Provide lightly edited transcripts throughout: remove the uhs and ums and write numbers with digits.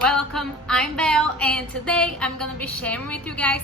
welcome. I'm Belle, and today I'm gonna be sharing with you guys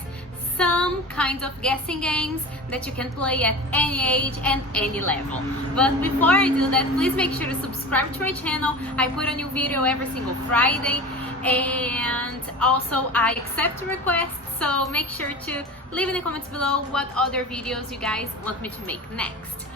some kinds of guessing games that you can play at any age and any level. But before I do that, please make sure to subscribe to my channel. I put a new video every single Friday, and also I accept requests, so make sure to leave in the comments below what other videos you guys want me to make next.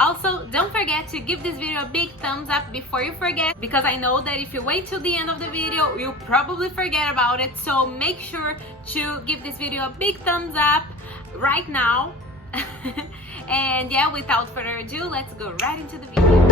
Also, don't forget to give this video a big thumbs up before you forget, because I know that if you wait till the end of the video, you'll probably forget about it. So make sure to give this video a big thumbs up right now. And yeah, without further ado, let's go right into the video.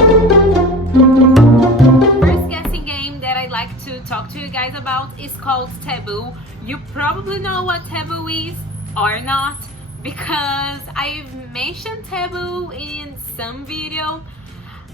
First guessing game that I'd like to talk to you guys about is called Taboo. You probably know what Taboo is or not, because I've mentioned Taboo in some video,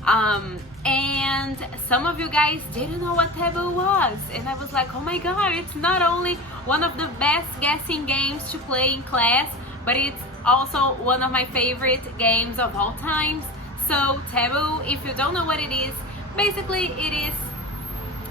and some of you guys didn't know what Taboo was, and I was like, oh my god, it's not only one of the best guessing games to play in class, but it's also one of my favorite games of all times. So Taboo, if you don't know what it is, basically it is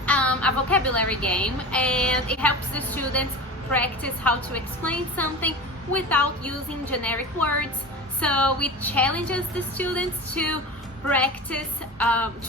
a vocabulary game, and it helps the students practice how to explain something without using generic words. So it challenges the students to practice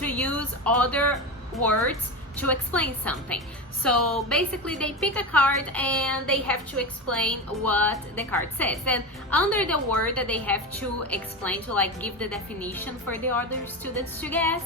to use other words to explain something. So basically they pick a card and they have to explain what the card says, and under the word that they have to explain, to like give the definition for the other students to guess,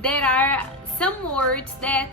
there are some words that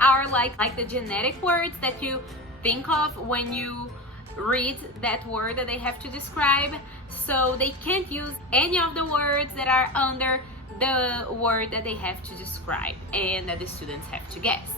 are like the generic words that you think of when you read that word that they have to describe. So they can't use any of the words that are under the word that they have to describe and that the students have to guess.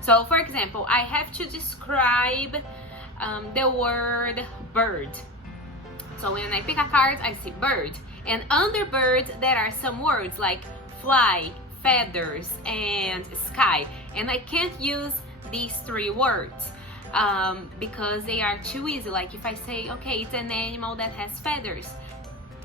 So for example, I have to describe the word bird. So when I pick a card, I see bird, and under bird there are some words like fly, feathers, and sky, and I can't use these three words because they are too easy. Like if I say, okay, it's an animal that has feathers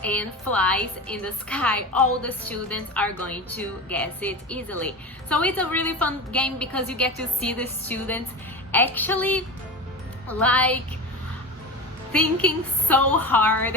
and flies in the sky, all the students are going to guess it easily. So it's a really fun game because you get to see the students actually like thinking so hard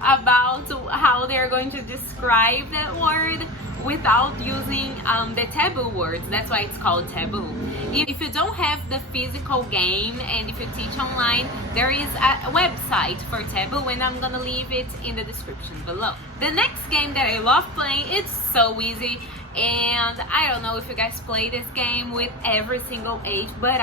about how they're going to describe that word without using the taboo words. That's why it's called Taboo. If you don't have the physical game and if you teach online, there is a website for Taboo, and I'm gonna leave it in the description below. The next game that I love playing, it's so easy, and I don't know if you guys play this game with every single age, but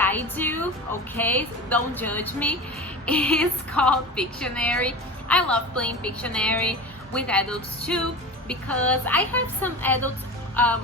I do, okay? So don't judge me. It's called Pictionary. I love playing Pictionary with adults too, because I have some adults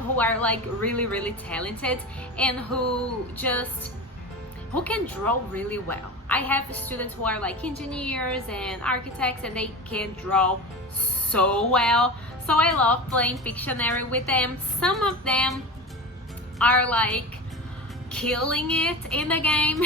who are like really talented and who can draw really well. I have students who are like engineers and architects, and they can draw so well. So I love playing Pictionary with them. Some of them are like killing it in the game.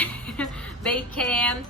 They can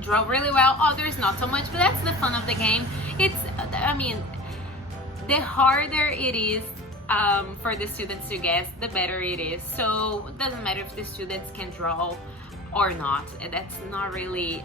draw really well, others not so much, but that's the fun of the game. I mean, the harder it is for the students to guess, the better it is. So it doesn't matter if the students can draw or not. That's not really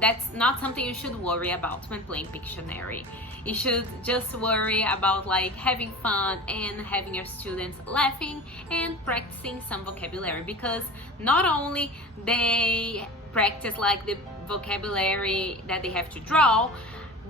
that's not something you should worry about when playing Pictionary. You should just worry about like having fun and having your students laughing and practicing some vocabulary, because not only they practice like the vocabulary that they have to draw,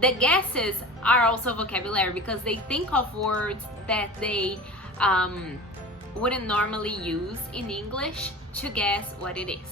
the guesses are also vocabulary, because they think of words that they wouldn't normally use in English to guess what it is.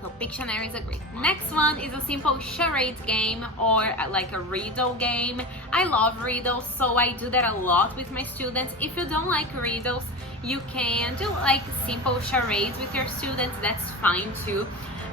So Pictionary is a great one. Next one is a simple charades game, or like a riddle game. I love riddles, so I do that a lot with my students. If you don't like riddles, you can do like simple charades with your students. That's fine too.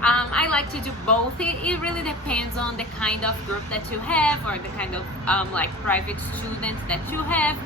I like to do both. It really depends on the kind of group that you have, or the kind of like private students that you have,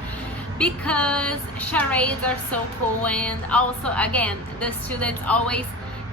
because charades are so cool. And also, again, the students always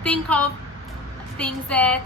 think of things that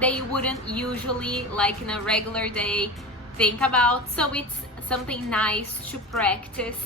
they wouldn't usually, like in a regular day, think about. So it's something nice to practice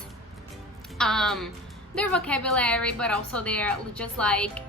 their vocabulary, but also their just like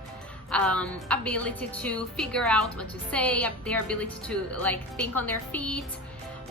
ability to figure out what to say, their ability to like think on their feet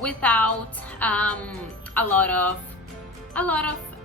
without a lot of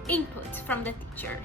input from the teacher.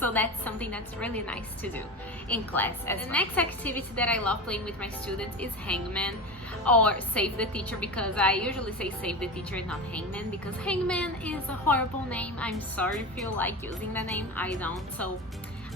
So that's something that's really nice to do in class as well. The next activity that I love playing with my students is hangman, or save the teacher, because I usually say save the teacher and not hangman, because hangman is a horrible name. I'm sorry if you like using the name, I don't, so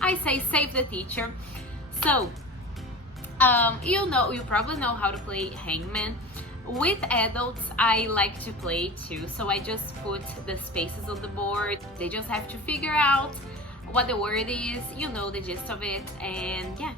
I say save the teacher. So you probably know how to play hangman. With adults, I like to play too, so I just put the spaces on the board. They just have to figure out what the word is, you know the gist of it, and yeah.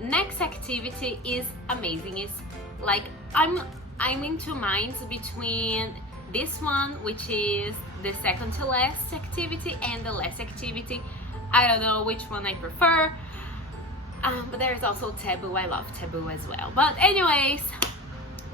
Next activity is amazing. It's like I'm into minds between this one, which is the second to last activity, and the last activity. I don't know which one I prefer, but there's also taboo. I love taboo as well. But anyways,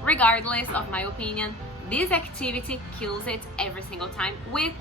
regardless of my opinion, this activity kills it every single time with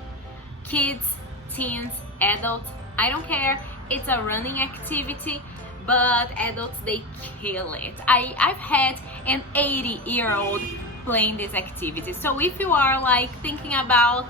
kids, teens, adults. I don't care. It's a running activity, but adults, they kill it. I've had an 80-year-old playing this activity. So if you are like thinking about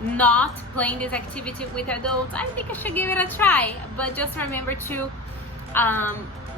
not playing this activity with adults, I think I should give it a try. But just remember to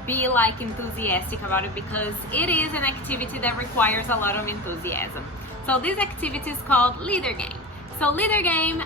be like enthusiastic about it, because it is an activity that requires a lot of enthusiasm. So this activity is called leader game. So leader game,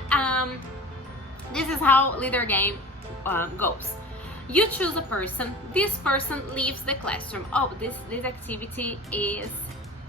this is how leader game goes. You choose a person. This person leaves the classroom. Oh, this activity is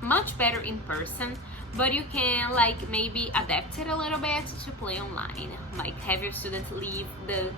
much better in person, but you can like maybe adapt it a little bit to play online. Like have your students leave the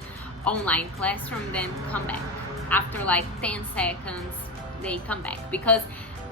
online classroom, then come back. After like 10 seconds, they come back, because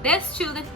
this student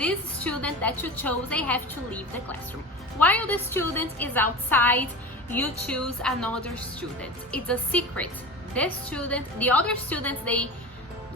that you chose, they have to leave the classroom. While the student is outside, you choose another student. It's a secret. The other students,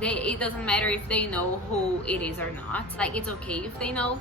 it doesn't matter if they know who it is or not. Like it's okay if they know,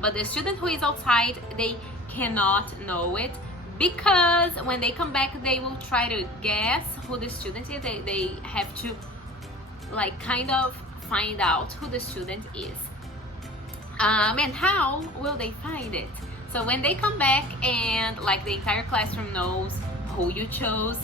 but the student who is outside, they cannot know it, because when they come back, they will try to guess who the student is. They have to like kind of find out who the student is. And how will they find it? So when they come back and like the entire classroom knows who you chose,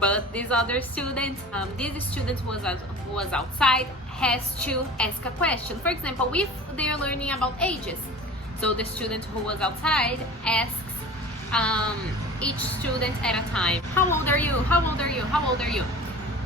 but this other student, this student who was outside, has to ask a question. For example, if they're learning about ages, so the student who was outside asks each student at a time, how old are you? How old are you? How old are you?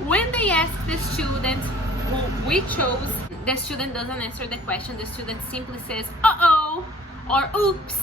When they ask the student who we chose, the student doesn't answer the question. The student simply says, uh-oh, or oops,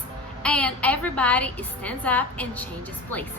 and everybody stands up and changes places.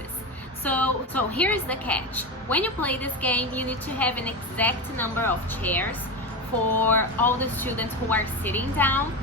So here's the catch. When you play this game, you need to have an exact number of chairs for all the students who are sitting down.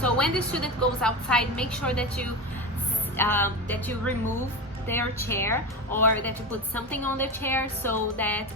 So when the student goes outside, make sure that you remove their chair, or that you put something on the chair, so that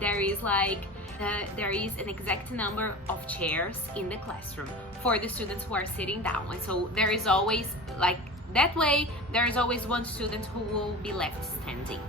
there is an exact number of chairs in the classroom for the students who are sitting down. And so there is always like that way, there is always one student who will be left standing.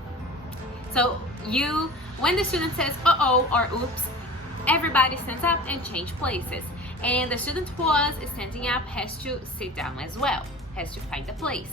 So when the student says uh-oh or oops, everybody stands up and change places, and the student who was standing up has to sit down as well, has to find a place.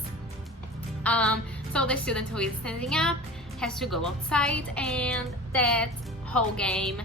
So the student who is standing up has to go outside, and that whole game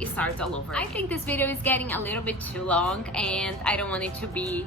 it starts all over again. I think this video is getting a little bit too long, and I don't want it to be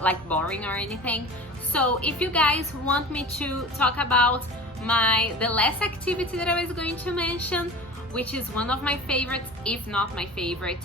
like boring or anything. So if you guys want me to talk about the last activity that I was going to mention, which is one of my favorites, if not my favorite,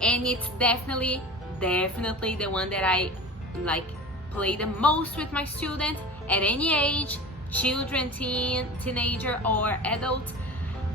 and it's definitely the one that I like play the most with my students at any age, children, teenager, or adult,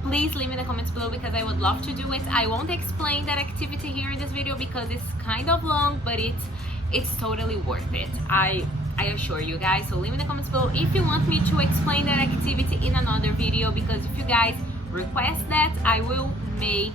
please leave me in the comments below, because I would love to do it. I won't explain that activity here in this video because it's kind of long, but it's totally worth it. I assure you guys. So leave me in the comments below if you want me to explain that activity in another video, because if you guys request that, I will make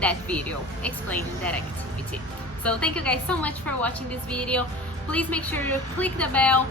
that video explaining that activity. So thank you guys so much for watching this video. Please make sure to click the bell,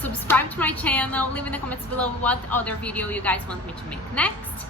Subscribe to my channel, leave in the comments below what other video you guys want me to make next,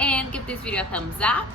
and give this video a thumbs up,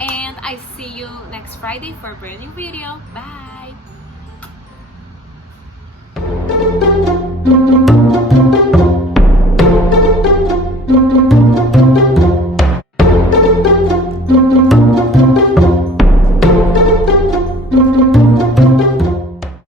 and I see you next Friday for a brand new video. Bye!